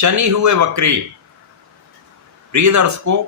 शनि हुए वक्री। प्रिय दर्शकों,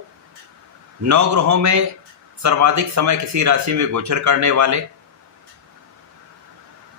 नवग्रहों में सर्वाधिक समय किसी राशि में गोचर करने वाले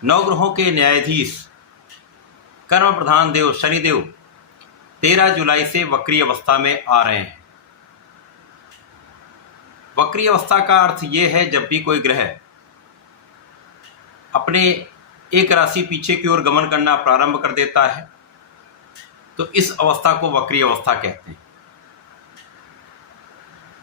नवग्रहों के न्यायाधीश कर्म प्रधान देव शनिदेव 13 जुलाई से वक्री अवस्था में आ रहे हैं। वक्री अवस्था का अर्थ यह है, जब भी कोई ग्रह अपने एक राशि पीछे की ओर गमन करना प्रारंभ कर देता है तो इस अवस्था को वक्री अवस्था कहते हैं।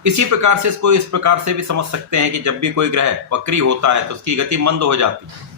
इसी प्रकार से इसको इस प्रकार से भी समझ सकते हैं कि जब भी कोई ग्रह वक्री होता है तो उसकी गति मंद हो जाती है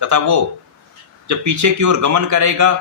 तथा वो जब पीछे की ओर गमन करेगा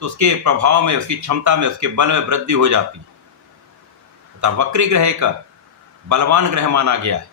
तो उसके प्रभाव में, उसकी क्षमता में, उसके बल में वृद्धि हो जाती है तथा वक्री ग्रह का बलवान ग्रह माना गया है।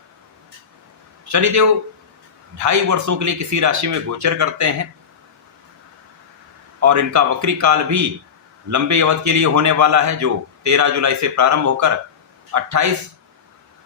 शनिदेव 2.5 वर्षों के लिए किसी राशि में गोचर करते हैं और इनका वक्री काल भी लंबे अवधि के लिए होने वाला है, जो 13 जुलाई से प्रारंभ होकर 28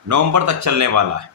नवंबर तक चलने वाला है।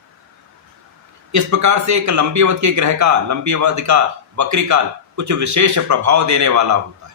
इस प्रकार से एक लंबी अवधि के ग्रह का लंबी अवधि का वक्री काल कुछ विशेष प्रभाव देने वाला होता है,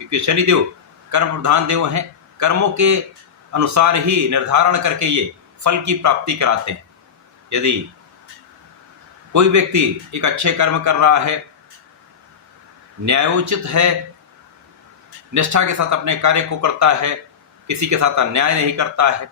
क्योंकि शनिदेव कर्म प्रधान देव हैं। कर्मों के अनुसार ही निर्धारण करके ये फल की प्राप्ति कराते हैं। यदि कोई व्यक्ति एक अच्छे कर्म कर रहा है, न्यायोचित है, निष्ठा के साथ अपने कार्य को करता है, किसी के साथ अन्याय नहीं करता है,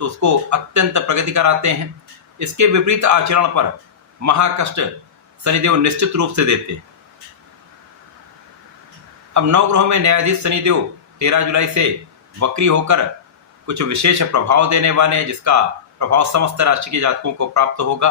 तो उसको अत्यंत प्रगति कराते हैं। इसके विपरीत आचरण पर महाकष्ट शनिदेव निश्चित रूप से देते हैं। अब नवग्रहों में न्यायाधीश शनिदेव 13 जुलाई से वक्री होकर कुछ विशेष प्रभाव देने वाले हैं, जिसका प्रभाव समस्त राशि के जातकों को प्राप्त होगा।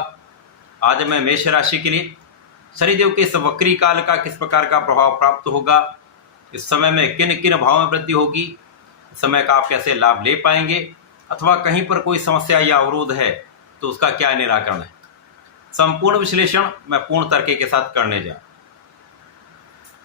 आज मैं मेष राशि के लिए शनिदेव के इस वक्री काल का किस प्रकार का प्रभाव प्राप्त होगा, इस समय में किन किन भावों में वृद्धि होगी, इस समय का आप कैसे लाभ ले पाएंगे, अथवा कहीं पर कोई समस्या या अवरोध है तो उसका क्या निराकरण है, संपूर्ण विश्लेषण मैं पूर्ण तर्क के साथ करने जा।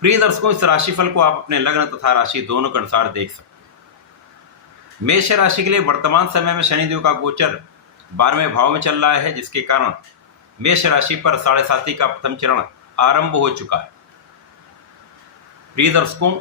प्रिय दर्शकों, इस राशिफल को आप अपने लग्न तथा राशि दोनों के अनुसार देख सकते हैं। मेष राशि के लिए वर्तमान समय में शनिदेव का गोचर 12वें भाव में चल रहा है, जिसके कारण मेष राशि पर 7.5 का प्रथम चरण आरंभ हो चुका है। प्रिय दर्शकों,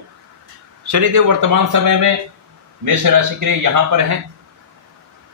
शनिदेव वर्तमान समय में मेष राशि के लिए यहाँ पर हैं।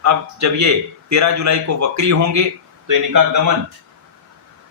अब जब ये 13 जुलाई को वक्री होंगे तो इनका गमन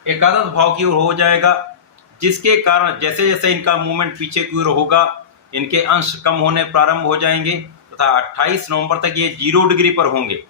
एकादश भाव की ओर हो जाएगा, जिसके कारण जैसे जैसे इनका मूवमेंट पीछे की ओर होगा, इनके अंश कम होने प्रारंभ हो जाएंगे तथा 28 नवंबर तक ये 0 डिग्री पर होंगे,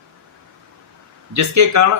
जिसके कारण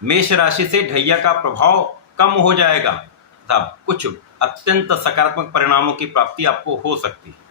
मेष राशि से ढैया का प्रभाव कम हो जाएगा तथा कुछ अत्यंत सकारात्मक परिणामों की प्राप्ति आपको हो सकती है।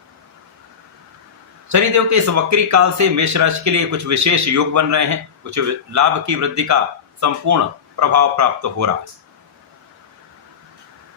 शनिदेव के इस वक्री काल से मेष राशि के लिए कुछ विशेष योग बन रहे हैं, कुछ लाभ की वृद्धि का संपूर्ण प्रभाव प्राप्त हो रहा है।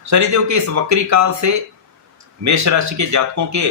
शनिदेव के इस वक्री काल से मेष राशि के जातकों के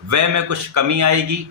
व्यय में कुछ कमी आएगी।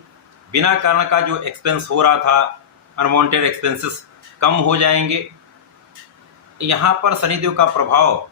बिना कारण का जो एक्सपेंस हो रहा था, अनवांटेड एक्सपेंसेस कम हो जाएंगे। यहाँ पर शनिदेव का प्रभाव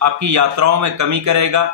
आपकी यात्राओं में कमी करेगा,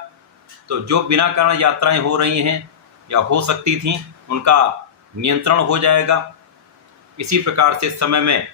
तो जो बिना कारण यात्राएं हो रही हैं या हो सकती थीं, उनका नियंत्रण हो जाएगा। इसी प्रकार से समय में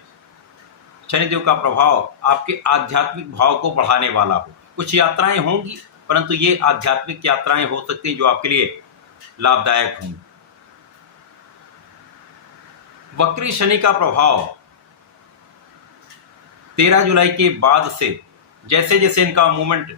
शनिदेव का प्रभाव आपके आध्यात्मिक भाव को बढ़ाने वाला हो। कुछ यात्राएं होंगी, परंतु ये आध्यात्मिक यात्राएं हो सकती हैं जो आपके लिए लाभदायक होंगी। वक्री शनि का प्रभाव 13 जुलाई के बाद से जैसे जैसे इनका मूवमेंट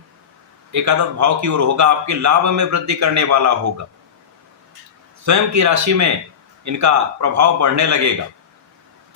एकादश भाव की ओर होगा, आपके लाभ में वृद्धि करने वाला होगा। स्वयं की राशि में इनका प्रभाव बढ़ने लगेगा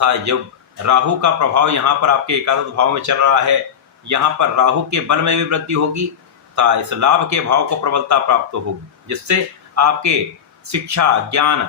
था। जब राहु का प्रभाव यहाँ पर आपके एकादश भाव में चल रहा है, यहाँ पर राहु के बल में भी वृद्धि होगी था। इस लाभ के भाव को प्रबलता प्राप्त होगी, जिससे आपके शिक्षा, ज्ञान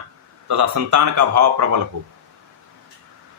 तथा संतान का भाव प्रबल होगा।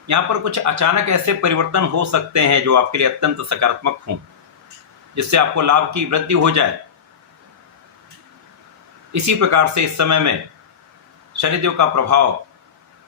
यहाँ पर कुछ अचानक ऐसे परिवर्तन हो सकते हैं जो आपके लिए अत्यंत सकारात्मक हों, जिससे आपको लाभ की वृद्धि हो जाए। इसी प्रकार से इस समय में शनिदेव का प्रभाव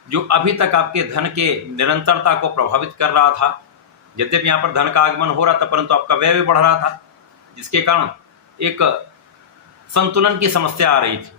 जो अभी तक आपके धन के निरंतरता को प्रभावित कर रहा था, यद्यपि यहाँ पर धन का आगमन हो रहा था परंतु आपका व्यय भी बढ़ रहा था, जिसके कारण एक संतुलन की समस्या आ रही थी।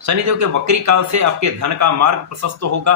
शनिदेव के वक्री काल से आपके धन का मार्ग प्रशस्त होगा,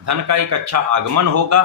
धन का एक अच्छा आगमन होगा,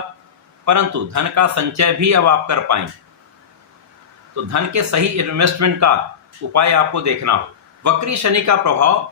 परंतु धन का संचय भी अब आप कर पाएंगे। तो धन के सही इन्वेस्टमेंट का उपाय आपको देखना हो। वक्री शनि का प्रभाव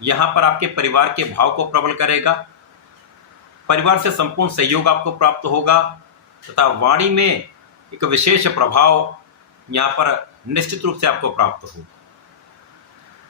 यहाँ पर आपके परिवार के भाव को प्रबल करेगा। परिवार से संपूर्ण सहयोग आपको प्राप्त होगा तथा वाणी में एक विशेष प्रभाव यहाँ पर निश्चित रूप से आपको प्राप्त होगा।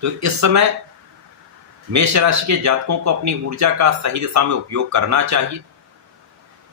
तो इस समय मेष राशि के जातकों को अपनी ऊर्जा का सही दिशा में उपयोग करना चाहिए,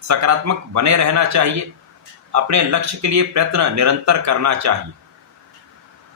सकारात्मक बने रहना चाहिए, अपने लक्ष्य के लिए प्रयत्न निरंतर करना चाहिए।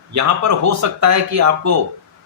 यहाँ पर हो सकता है कि आपको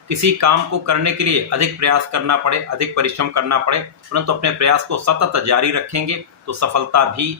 किसी काम को करने के लिए अधिक प्रयास करना पड़े, अधिक परिश्रम करना पड़े, परंतु अपने प्रयास को सतत जारी रखेंगे तो सफलता भी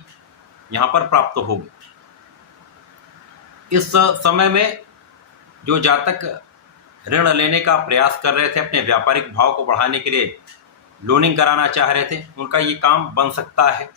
यहाँ पर प्राप्त होगी। इस समय में जो जातक ऋण लेने का प्रयास कर रहे थे, अपने व्यापारिक भाव को बढ़ाने के लिए लोनिंग कराना चाह रहे थे, उनका ये काम बन सकता है।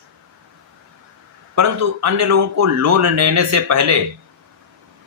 परंतु अन्य लोगों को लोन लेने से पहले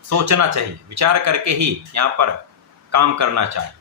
सोचना चाहिए, विचार करके ही यहाँ पर काम करना चाहिए।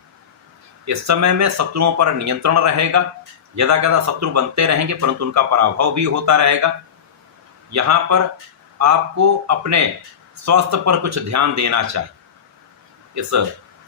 इस समय में शत्रुओं पर नियंत्रण रहेगा, यदाकदा शत्रु बनते रहेंगे परंतु उनका पराभव भी होता रहेगा। यहाँ पर आपको अपने स्वास्थ्य पर कुछ ध्यान देना चाहिए। इस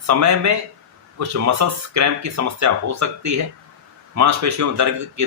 समय में कुछ मसल्स क्रैम्प की समस्या हो सकती है, मांसपेशियों में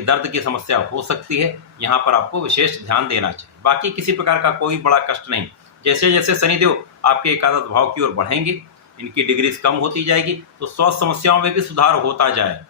दर्द की समस्या हो सकती है, यहाँ पर आपको विशेष ध्यान देना चाहिए। बाकी किसी प्रकार का कोई बड़ा कष्ट नहीं। जैसे जैसे शनिदेव आपके एकादश भाव की ओर बढ़ेंगे, इनकी डिग्रीज कम होती जाएगी तो स्वास्थ्य समस्याओं में भी सुधार होता जाए।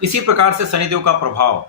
इसी प्रकार से शनिदेव का प्रभाव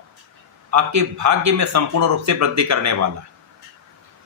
आपके भाग्य में संपूर्ण रूप से वृद्धि करने वाला है।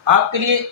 आपके लिए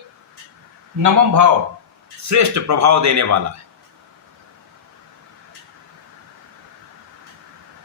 नवम भाव श्रेष्ठ प्रभाव देने वाला है।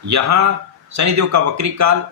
यहां शनिदेव का वक्री काल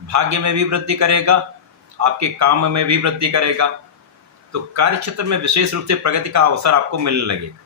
भाग्य में भी वृद्धि करेगा, आपके काम में भी वृद्धि करेगा, तो कार्य क्षेत्र में विशेष रूप से प्रगति का अवसर आपको मिलने लगेगा।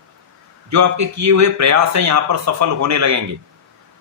जो आपके किए हुए प्रयास हैं यहाँ पर सफल होने लगेंगे,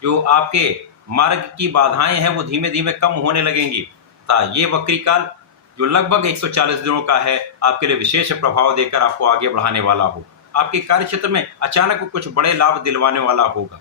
जो आपके मार्ग की बाधाएं हैं वो धीमे धीमे कम होने लगेंगी। ये वक्री काल जो लगभग 140 दिनों का है, आपके लिए विशेष प्रभाव देकर आपको आगे बढ़ाने वाला हो। आपके कार्य क्षेत्र में अचानक कुछ बड़े लाभ दिलवाने वाला होगा,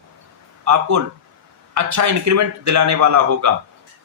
आपको अच्छा इंक्रीमेंट दिलाने वाला होगा,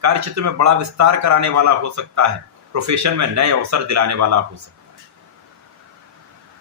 कार्य क्षेत्र में बड़ा विस्तार कराने वाला हो सकता है, प्रोफेशन में नए अवसर दिलाने वाला हो सकता है।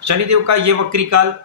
शनिदेव का ये वक्री काल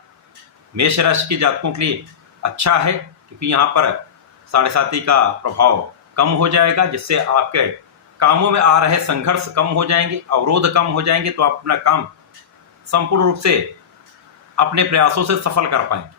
मेष राशि के जातकों के लिए अच्छा है, क्योंकि यहाँ पर 7.5 का प्रभाव कम हो जाएगा, जिससे आपके कामों में आ रहे संघर्ष कम हो जाएंगे, अवरोध कम हो जाएंगे, तो आप अपना काम संपूर्ण रूप से अपने प्रयासों से सफल कर पाएंगे।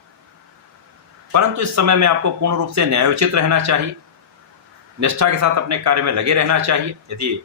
परंतु इस समय में आपको पूर्ण रूप से न्यायोचित रहना चाहिए, निष्ठा के साथ अपने कार्य में लगे रहना चाहिए। यदि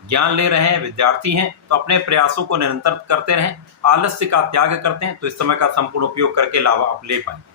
ज्ञान ले रहे हैं, विद्यार्थी हैं, तो अपने प्रयासों को निरंतर करते रहें। आलस्य का त्याग करते हैं तो इस समय का संपूर्ण उपयोग करके लाभ आप ले पाएंगे।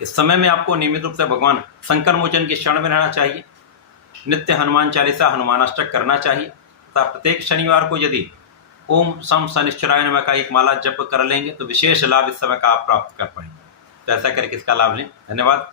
इस समय में आपको नियमित रूप से भगवान संकट मोचन के शरण में रहना चाहिए, नित्य हनुमान चालीसा, हनुमान अष्टक करना चाहिए तथा प्रत्येक शनिवार को यदि ओम सम शनिश्चराय नमः का एक माला जप कर लेंगे तो विशेष लाभ इस समय का आप प्राप्त कर पाएंगे। तो ऐसा करके इसका लाभ लें। धन्यवाद,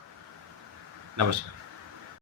नमस्कार।